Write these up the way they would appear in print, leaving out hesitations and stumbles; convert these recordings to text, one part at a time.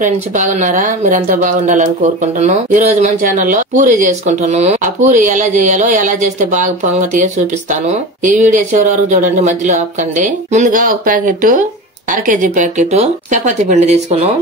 Friends, బాగున్నారా? మీరంతా బాగుండాలని కోరుకుంటున్నాం. ఈ రోజు మన ఛానల్లో పూరి చేసుకుంటున్నాము. ఆ పూరి ఎలా చేయాలో, ఎలా చేస్తే బాగా పొంగతీయో చూపిస్తాను. ఈ వీడియో చివరి వరకు చూడండి, మధ్యలో ఆపకండి. ముందుగా ఒక ప్యాకెట్, అర కేజీ ప్యాకెట్ చపాతీ పిండి తీసుకున్నాం.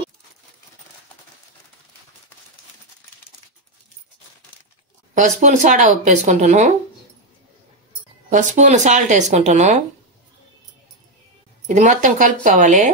ఒక స్పూన్ సోడా ఉప్పు వేసుకుంటున్నాం. ఒక స్పూన్ సాల్ట్ వేసుకుంటున్నాం. ఇది మొత్తం కలుపుకోవాలి.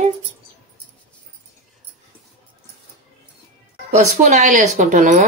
ఒక స్పూన్ ఆయిల్ వేసుకుంటున్నాము.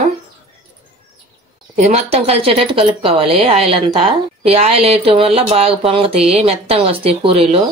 ఇది మొత్తం కలిసేటట్టు కలుపుకోవాలి ఆయిల్ అంతా. ఈ ఆయిల్ వేయటం వల్ల బాగా పొంగతాయి, మెత్తంగా వస్తాయి పూరీలు.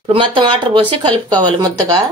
ఇప్పుడు మొత్తం వాటర్ పోసి కలుపుకోవాలి ముద్దగా.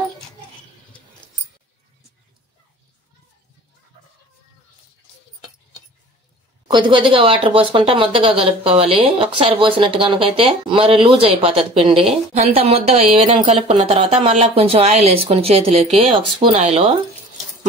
కొద్ది కొద్దిగా వాటర్ పోసుకుంటా ముద్దగా కలుపుకోవాలి. ఒకసారి పోసినట్టు కనుకైతే మరి లూజ్ అయిపోతుంది పిండి. అంతా ముద్దగా ఈ విధంగా కలుపుకున్న తర్వాత మళ్ళా కొంచెం ఆయిల్ వేసుకుని చేతులకి, ఒక స్పూన్ ఆయిల్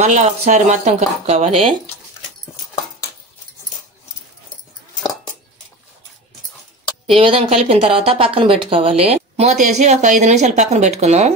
మళ్ళా ఒకసారి మొత్తం కలుపుకోవాలి. ఈ విధంగా కలిపిన తర్వాత పక్కన పెట్టుకోవాలి. మూత వేసి ఒక 5 నిమిషాలు పక్కన పెట్టుకున్నాం.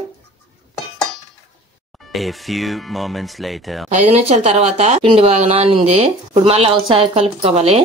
A few moments later. 5 నిమిషాల తర్వాత పిండి బాగా నానింది. ఇప్పుడు మళ్ళీ ఒకసారి కలుపుకోవాలి.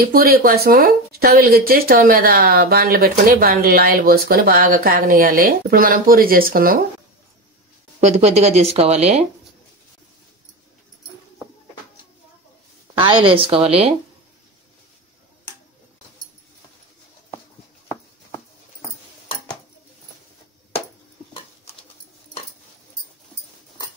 ఈ పూరీ కోసం స్టవ్ వెలిగించి స్టవ్ మీద బాండ్లు పెట్టుకుని బాండ్లు ఆయిల్ పోసుకొని బాగా కాగనియాలి. ఇప్పుడు మనం పూరీ చేసుకున్నాం. కొద్ది కొద్దిగా తీసుకోవాలి. ఆయిల్ వేసుకోవాలి.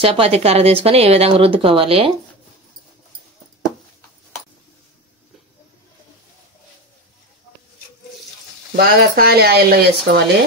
చపాతీ కర్ర తీసుకొని ఈ విధంగా రుద్దుకోవాలి. బాగా కాలి ఆయిల్లో వేసుకోవాలి.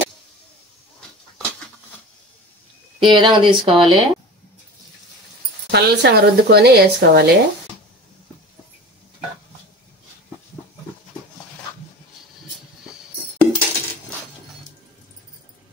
ఈ విధంగా తీసుకోవాలి. పలసంగా రుద్దుకొని వేసుకోవాలి.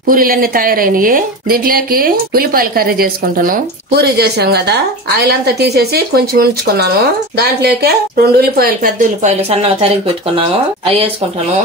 పూరీలన్నీ తయారైనవి. దీంట్లోకి ఉల్లిపాయల కర్రీ చేసుకుంటాను. పూరీ చేసాం కదా, ఆయిల్ అంతా తీసేసి కొంచెం ఉంచుకున్నాను. దాంట్లోకి 2 ఉల్లిపాయలు, పెద్ద ఉల్లిపాయలు సన్నగా తరిగి పెట్టుకున్నాను. అవి వేసుకుంటాను.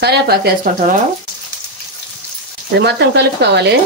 కరివేపాకు వేసుకుంటాను. ఇది మొత్తం కలుపుకోవాలి.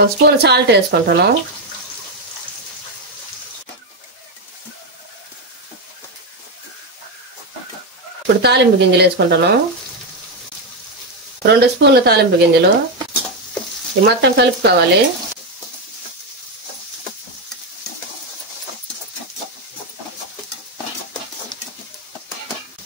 ఒక స్పూన్ సాల్ట్ వేసుకుంటాను. ఇప్పుడు తాలింపు గింజలు వేసుకుంటాను. 2 స్పూన్లు తాలింపు గింజలు. ఇది మొత్తం కలుపుకోవాలి.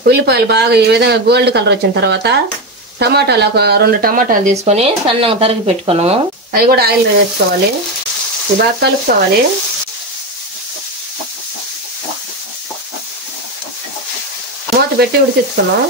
ఉల్లిపాయలు బాగా ఈ విధంగా గోల్డ్ కలర్ వచ్చిన తర్వాత టమాటాలు, ఒక 2 టమాటాలు తీసుకొని సన్నగా తరిగి పెట్టుకున్నాము. అవి కూడా ఆయిల్ వేసుకోవాలి. ఇది బాగా కలుపుకోవాలి. మూత పెట్టి ఉడికించుకున్నాం.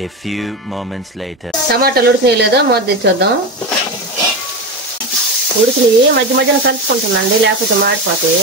A few moments later. టమాటాలు ఉడికినాయి లేదో మూత తెచ్చేద్దాం. ఉడికినాయి. మధ్య మధ్యన కలుపుకుంటున్నాండి, లేకపోతే మాడిపోతాయి.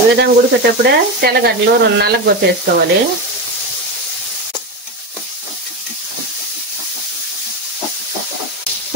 ఈ విధంగా ఉడికేటప్పుడే తెల్లగడ్డలు 2 నల్లగొట్టి వేసుకోవాలి.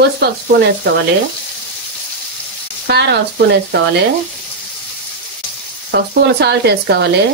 పసుపు 1 స్పూన్ వేసుకోవాలి. కారం 1 స్పూన్ వేసుకోవాలి. 1 స్పూన్ సాల్ట్ వేసుకోవాలి.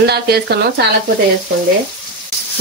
ఇందాక వేసుకున్నాం, చాలకపోతే వేసుకోండి.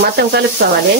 మొత్తం కలుపుకోవాలి.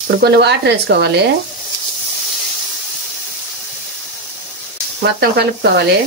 ఇప్పుడు కొన్ని వాటర్ వేసుకోవాలి. మొత్తం కలుపుకోవాలి.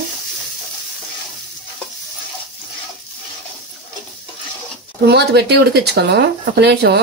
ఇప్పుడు మూత పెట్టి ఉడికించుకున్నాం 1 నిమిషం.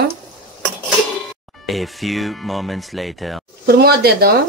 A few moments later. ఇప్పుడు మూత తీద్దాం.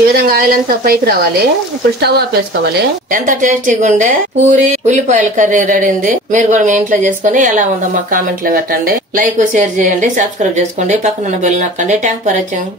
ఈ విధంగా ఆయిల్ అంతా పైకి రావాలి. ఇప్పుడు స్టవ్ ఆఫ్ వేసుకోవాలి. ఎంత టేస్టీగా ఉండే పూరి ఉల్లిపాయల కర్రీ రెడీ ఉంది. మీరు కూడా మీ ఇంట్లో చేసుకుని ఎలా ఉందో మాకు కామెంట్ లో పెట్టండి. లైక్, షేర్ చేయండి, సబ్స్క్రైబ్ చేసుకోండి, పక్కన బెల్ నొక్కండి. Thanks for watching.